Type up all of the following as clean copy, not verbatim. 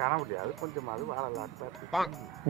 காண முடியாது கொஞ்சமாவது வாழலாம்.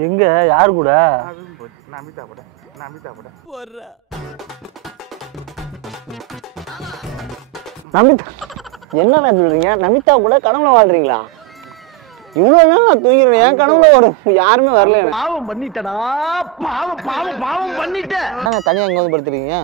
எங்க யாரு கூட? அதுவும் போச்சு. நமிதா கூட நமிதா என்ன சொல்றீங்க? நமிதா கூட கனவுல வாழ்றீங்களா? இவ்வளவு நாள் நான் தூங்கிடுவேன், என் கனவுல ஒரு யாருமே வரல. பாவம் பண்ணிட்டடா, பாவம் பண்ணிட்டேன். தனியா எங்க வந்து படுத்துறீங்க?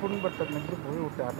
புண்பட்ட நின்று போய் விட்டார்.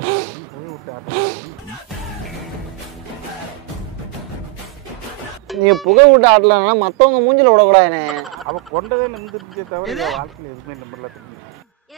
நீங்க புகை விட்டு ஆட்டலன்னா மத்தவங்க மூஞ்சில விடக்கூடாதுனே. அவ கொண்டதே நிமிர்ந்துருச்சே தவிர வாழ்க்கையில் எதுவுமே நிமிரல.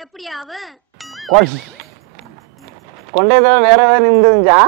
எப்படி அவ கொண்டே தவிர வேற ஏதாவது நிமிர்ந்துருந்துச்சா?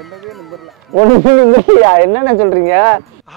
என்னவே நிமிரல. ஒண்ணு நிமிரலையா? என்னென்ன சொல்றீங்க?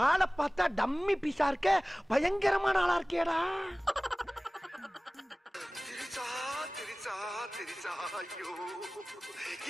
ஆளை பார்த்தா டம்மி பீஸா இருக்க, பயங்கரமான ஆளா இருக்கேடா. ஐயோ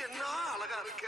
என்ன அழகா இருக்க.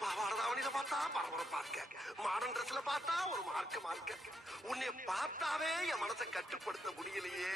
பாவாடை தாவணியில பார்த்தா பரபரப்பா இருக்க, மாடர்ன் ட்ரெஸ்ல பார்த்தா ஒரு மார்க்க. உன்னை பார்த்தாவே என் மனசை கட்டுப்படுத்த முடியலையே.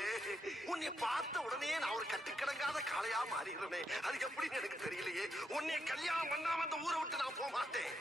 உன்னை பார்த்த உடனே நான் ஒரு கட்டுக்கிடங்காத காளையா மாறிடுறேனே, அது எப்படின்னு எனக்கு தெரியலையே. உன்னை கல்யாணம் பண்ணாம அந்த ஊரை விட்டு நான் போக மாட்டேன்.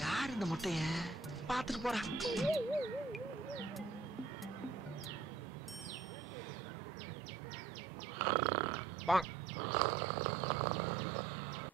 யார் இந்த முட்டைய பாத்துட்டு போறா?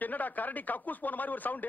என்னடா கரடி கக்கூஸ் போன மாதிரி ஒரு சவுண்ட்?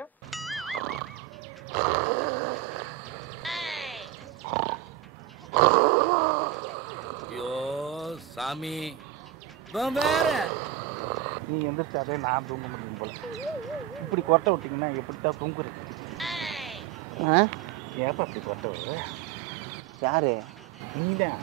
ஐயோ சாமி, வேற நீ எந்திரிச்சாதே நான் தூங்க முடியும் போல. இப்படி கொட்டை விட்டீங்கன்னா எப்படித்தான் தூங்குறது? ஏப்பா அப்படி கொட்டை விடுற? யாரு? நீதான்.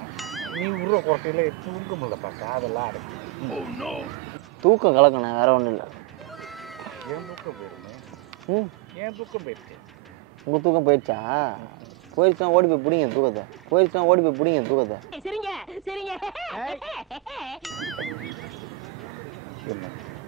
நீ விடுற கொட்டையில தூங்க முடியலப்பா, காதெல்லாம் அடைக்கும். தூக்கம் கலக்கணும், வேற ஒண்ணும் இல்லை. ஏன் தூக்கம் போயிருமே? ஏன் தூக்கம் போயிருக்கு? உங்க தூக்கம் போயிடுச்சா? போயிடுச்சுன்னா ஓடி போய் பிடிங்க தூக்கத்தை.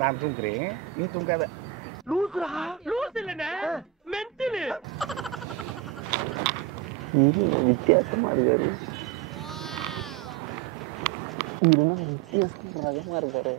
நான் தூங்குறேன், நீ தூங்காத. வித்தியாசமா இருக்காரு. வித்தியாசமா இருக்காரு.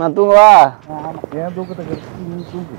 நான் தூங்குவா? ஏன் தூக்கத்தை நீ தூங்கு.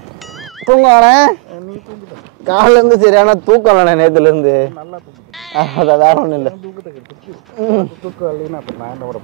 தூங்குவானே? நீ தூங்குத. காலைல இருந்து சரியான தூக்கம் இல்லைண்ணே, நேத்துல இருந்து. நல்லா தூங்குது. அதான் வேற ஒண்ணும் இல்லை. தூக்கத்தை தூக்கம் இல்லைன்னா அப்ப நான் என்ன விட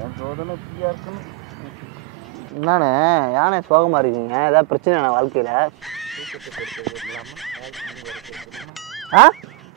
என் சோதனை ஃப்ரீயா இருக்கணும். என்னண்ணே யானே சோகமா இருக்கீங்க? ஏதாவது பிரச்சனை வாழ்க்கையில?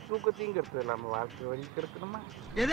தூக்கத்தையும் கெடுத்து இல்லாம வாழ்க்கை வழி கெடுக்கணுமா?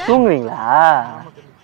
தூங்குறீங்களா?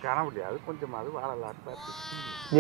காண முடியாது கொஞ்சமாவது வாழலாம்.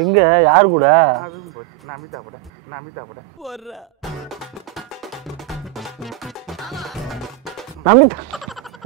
எங்க யாரு கூட? அதுவும் போச்சு. நமிதா கூட நமிதா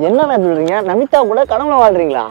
என்ன சொல்றீங்க? நமிதா கூட கனவுல வாழ்றீங்களா?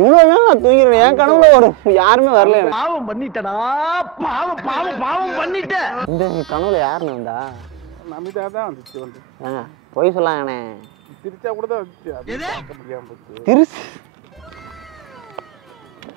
இவ்வளவு நாள் நான் தூங்கிடுவேன், என் கனவுல ஒரு யாருமே வரல. பாவம் பண்ணிட்டடா, பாவம் பண்ணிட்டேன். இந்த கனவுல யாருன்னு வந்தா? நமிதா தான் வந்துச்சு. போய் சொல்லாங்கண்ணே. திருச்சா கூட தான் வந்துச்சு. அது பார்க்க முடியாம போச்சு.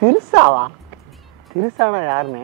திருசாவா? திருசானா யாருன்னு?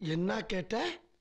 என்ன கேட்ட?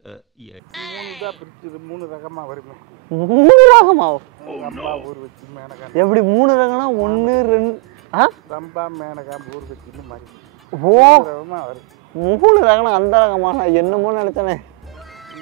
3 தான் பிரிச்சு 3 ரகமா வருமே. 3 ரகமா? ரம்பா ஊர் வச்சு மேனகா. எப்படி 3 ரகம்னா? 1 2 ரம்பா மேனகா ஊர் வச்சுன்னு மாதிரி. ஓ ரகமா வரும். 3 ரகம்னா அந்த ரகமா? என்னமோ நினைச்சேனே.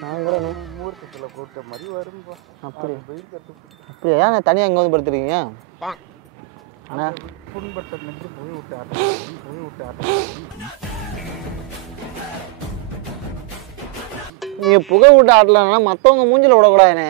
நான் கூட மூர்க்கத்துல கூட்ட மாதிரி வரும். அப்படியா? நான் தனியா எங்க வந்து படுத்துறீங்க? புண்பட்ட நின்று போய் விட்டார். நீங்க புகை விட்டு ஆட்டலன்னா மத்தவங்க மூஞ்சில விடக்கூடாதுனே.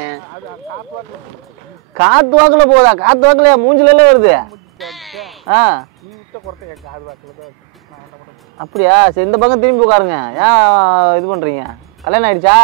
காத்து வாக்குல போதா? காத்து வாக்குல மூஞ்சில எல்லாம் வருது. அப்படியா? சரி இந்த பக்கம் திரும்பி உட்காருங்க. ஏன் இது பண்றீங்க? கல்யாணம் ஆயிடுச்சா?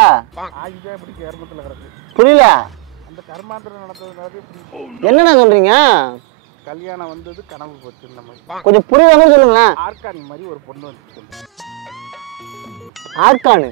புரியல. என்னண்ணா சொல்றீங்க? கல்யாணம் வந்தது கனவு போச்சு இந்த மாதிரி. கொஞ்சம் புரியாம சொல்லுங்களேன். ஆர்கானி மாதிரி ஒரு பொண்ணு வந்து ஆர்கானு.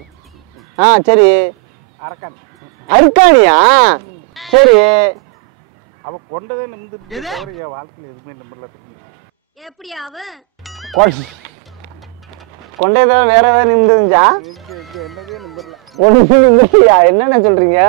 சரி. அரக்கானி. அர்கானியா? சரி. அவ கொண்டதே நிமிர்ந்துட்டு தவிர என் வாழ்க்கையில் எதுவுமே நிமிரல. எப்படி அவ கொண்டே தவிர வேற ஏதாவது நிமிர்ந்துச்சா? என்னதே நிமிரல. ஒண்ணு நிமிர்லையா? என்னென்ன சொல்றீங்க?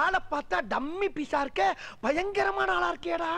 ஆளை பார்த்தா டம்மி பீஸா இருக்க, பயங்கரமான ஆளா இருக்கேடா.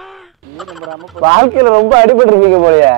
வாழ்க்கையில ரொம்ப அடிபட்டு இருப்பீங்க போலயே.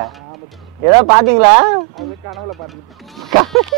ஏதாவது பாத்தீங்களா? அது கனவுல பாத்துக்கிட்டு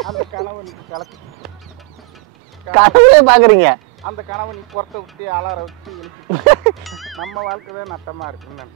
அந்த கனவை நீ கலக்கு. கனவுலே பாக்குறீங்க? அந்த கனவை நீ புறத்த விட்டு அலார வச்சு எழுப்பி நம்ம வாழ்க்கை தான் நட்டமா இருக்குன்னு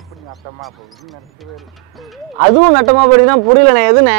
இப்படி நட்டமா போகுதுன்னு நினைக்கவே இல்லை. அதுவும் நட்டமா போயிடுச்சுன்னா புரியலண்ணே. எதுண்ணே?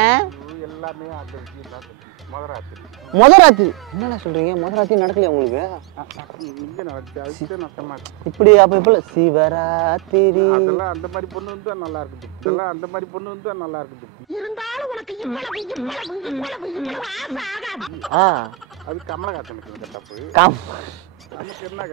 எல்லாமே அந்த விஷயம் தான். மகராத்திரி. முதராத்திரி என்னண்ணா சொல்றீங்க? முதராத்திரி நடக்கலையா உங்களுக்கு? இங்க நடக்குது. அதுக்கு நட்டமா இருக்கு. இப்படி அப்ப இப்ப சிவராத்திரி அதெல்லாம் அந்த மாதிரி பொண்ணு வந்து நல்லா இருக்குது. இதெல்லாம் அந்த மாதிரி பொண்ணு வந்து நல்லா இருக்குது. இருந்தாலும் உனக்கு அது கமலஹாசனுக்கு தப்பு.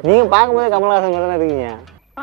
நீங்க பாக்கும்போது கமலஹாசன் தானே இருக்கீங்க.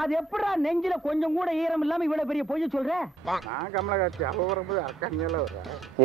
அது எப்படா நெஞ்சில கொஞ்சம் கூட ஈரம் இல்லாம இவ்வளவு பெரிய பொய்ய சொல்ற? நான் கமலஹாசன் அவ வரும்போது அக்கானியால வர.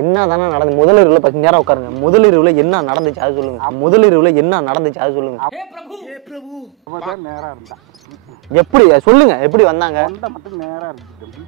என்ன தானே நடந்து முதலிரவுல 10 நேரம் உட்காருங்க. முதலிரவுல என்ன நடந்துச்சு அது சொல்லுங்க. முதலிரவுல என்ன நடந்துச்சு அது சொல்லுங்க. அவதான் நேரா இருந்தா. எப்படி சொல்லுங்க? எப்படி வந்தாங்க? கொண்ட மட்டும் நேரா இருக்கு தம்பி.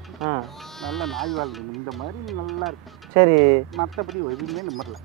நல்ல நாய் வாழ்க்கை இந்த மாதிரி நல்லா இருக்கு. சரி. மற்றபடி எதுவுமே நிம்மறல.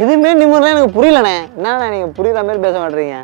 எதுவுமே நிம்மறல. எனக்கு புரியலண்ணே. என்னண்ணா நீங்க புரியுற மாதிரி பேச மாட்டீங்க?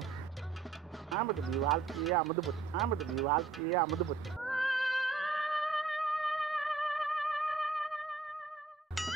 ஆமட்டு நீ வாழ்க்கையே அமுது போச்சு. ஆமட்டு நீ வாழ்க்கையே அமுது போச்சு.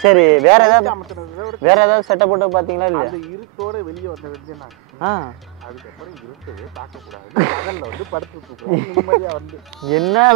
சரி. வேற ஏதாவது செட்டப் போட்டு பாத்தீங்களா இல்லையா? அந்த இருட்டோட வெளியே வந்த நான் அதுக்கப்புறம் இருட்டவே பார்க்கக்கூடாது. பகல்ல வந்து படுத்து நிம்மதியா வந்து என்ன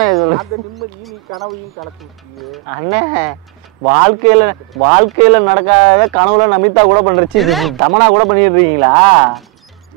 அந்த நிம்மதியும் நீ கனவையும் கலந்து விட்டியே. அண்ணே வாழ்க்கையில நடக்காத கனவுல நமிதா கூட பண்றச்சு தமனா கூட பண்ணிடுறீங்களா?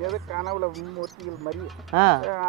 ஏதோ கனவுல மும்மூர்த்திகள் மாதிரி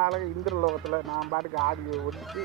அழகு இந்திரலோகத்துல நான் பாட்டுக்கு ஆடியோ ஒடிச்சு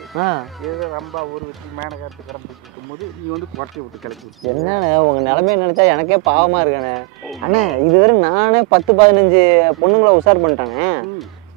ஏதோ ரொம்ப ஒரு வச்சு மேனகாட்டு கிளம்பிட்டு இருக்கும்போது நீ வந்து குறைச்சி விட்டு கிளப்பி. என்னண்ணே உங்க நிலைமையை நினைச்சா எனக்கே பாவமா இருக்கானே. அண்ணே இதுவரை நானே 10-15 பொண்ணுங்களை உஷார் பண்ணிட்டானே.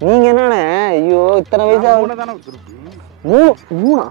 நீங்க என்னண்ணே ஐயோ இத்தனை வயசா? தானே திருப்பி மூணா?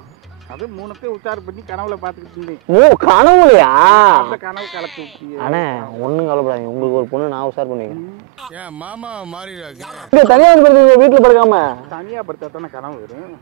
அது மூணுத்தையும் உச்சார் பண்ணி கனவுல பாத்துக்கிட்டு இருந்தேன். கனவுலையா? அந்த கனவு கலக்கு விட்டியே. அண்ணே ஒண்ணும் கவலைப்படாதீங்க. உங்களுக்கு ஒரு பொண்ணு நான் உஷார் பண்ணுவீங்க. மாமா மாறி தனியா படுத்துங்க. வீட்டுல படுக்காம தனியா படுத்தா தானே கனவு வரும்.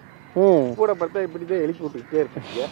கூட படுத்தா இப்படிதான் எழுப்பி விட்டுக்கிட்டே இருப்பீங்க.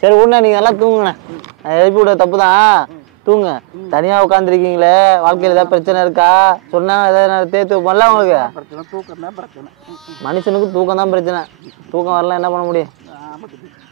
சரி ஒண்ணா நீங்க நல்லா தூங்குண்ணே. எழுப்பி விட தப்புதான். தூங்க. தனியா உட்காந்துருக்கீங்களே. வாழ்க்கையில ஏதாவது பிரச்சனை இருக்கா? சொன்னா ஏதாவது தேர்த்து வைப்போம்ல உங்களுக்கு. பிரச்சனை தூக்கம் தான் பிரச்சனை. மனுஷனுக்கு தூக்கம் தான் பிரச்சனை. தூக்கம் வரலாம் என்ன பண்ண முடியும்?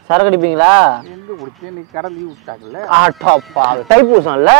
சரக்கு அடிப்பீங்களா? எங்க குடிச்சு நீ கடை லீவ் விட்டாங்கல்ல. ஆட்டாப்பா தைப்பூசம்ல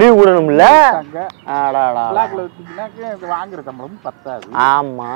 லீவ் விடணும்ல. வாங்குற சம்பளம் பத்தாது. ஆமா.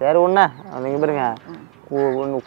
சரி ஒண்ணு நீங்க பாருங்க.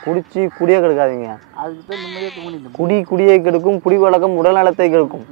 குடிச்சு குடியே கெடுக்காதீங்க. அதுக்குதான் நிம்மதியா தூங்குனீங்க. குடியை கெடுக்கும். குடி வழக்கம் உடல் நலத்தை கெடுக்கும்.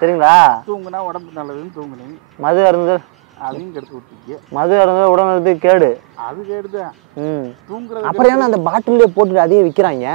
சரிங்களா? தூங்குனா உடம்பு நல்லதுன்னு தூங்குனீங்க. மது அருந்து அதையும் கெடுத்து விட்டீங்க. மது அருந்து உடல் நலத்துக்கு கேடு. அது கேடுதான். தூங்குறது அப்புறம் ஏன்னா அந்த பாட்டிலே போட்டுட்டு அதையே விற்கிறாங்க.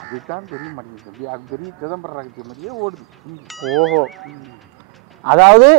அதுதான் தெரிய மாட்டேங்குது. அது பெரிய சிதம்பரம் ரகசிய மாதிரியே ஓடுது. ஓஹோ. அதாவது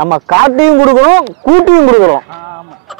நம்ம காட்டியும் கொடுக்குறோம் கூட்டியும் கொடுக்குறோம்.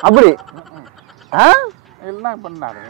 அப்படி எல்லாம் பண்ணாரு.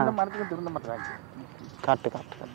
இந்த மரத்துக்கு திருந்த மாட்டாங்க. காட்டு காட்டு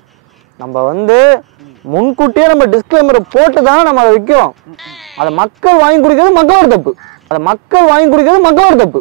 நம்ம வந்து முன்கூட்டியே நம்ம டிஸ்க்ளைமரை போட்டு தான் நம்ம அதை விற்கிறோம். அதை மக்கள் வாங்கி குடிக்கிறது மக்களோட தப்பு. அதை மக்கள் வாங்கி குடிக்கிறது மக்களோட தப்பு.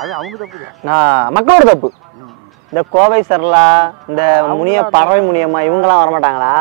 அது அவங்க தப்பு. மக்களோட தப்பு. இந்த கோவை சரலா இந்த பறவை முனியம்மா இவங்கெல்லாம் வரமாட்டாங்களா?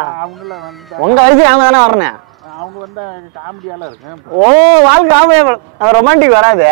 உங்க வயசு அவங்க தானே வரணும். அவங்க வந்து காமெடியால இருக்கு. ஓ வாழ்க்கை காமெடியா. அது ரொமான்டிக் வராது.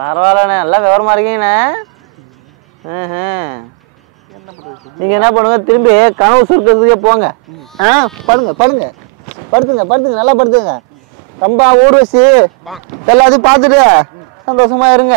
பரவாயில்லண்ணே நல்லா விவரமா இருக்கீங்கண்ணே. நீங்க என்ன பண்ணுங்க திரும்பி கனவு சுருக்கிறதுக்கே போங்க. படுங்க படுங்க படுத்துங்க படுத்துங்க நல்லா படுத்துங்க. ரொம்ப ஊர்வசி எல்லாத்தையும் பார்த்துட்டு சந்தோஷமா இருங்க.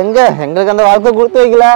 எங்களுக்கு அந்த வாழ்க்கை கொடுத்து வைக்கல.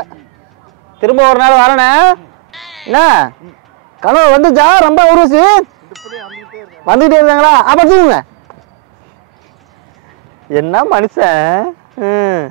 திரும்ப ஒரு நாள் வரணே. என்ன கனவு வந்துச்சா? ரொம்ப ஊர்வசி வந்துகிட்டே இருக்காங்களா? அப்ப தூங்குங்க. என்ன மனுஷன்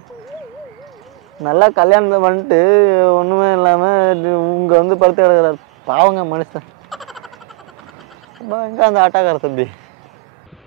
நல்லா கல்யாணத்தை பண்ணிட்டு ஒண்ணுமே இல்லாம உங்க வந்து படுத்து கிடக்குறாரு. பாவங்க மனுஷன். எங்க அந்த ஆட்டாக்கார தம்பி.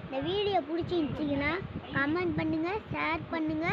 இந்த வீடியோ பிடிச்சிருந்துச்சிங்கன்னா கமெண்ட் பண்ணுங்க, ஷேர் பண்ணுங்க,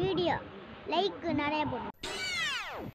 வீடியோ லைக் நிறைய போடுங்க.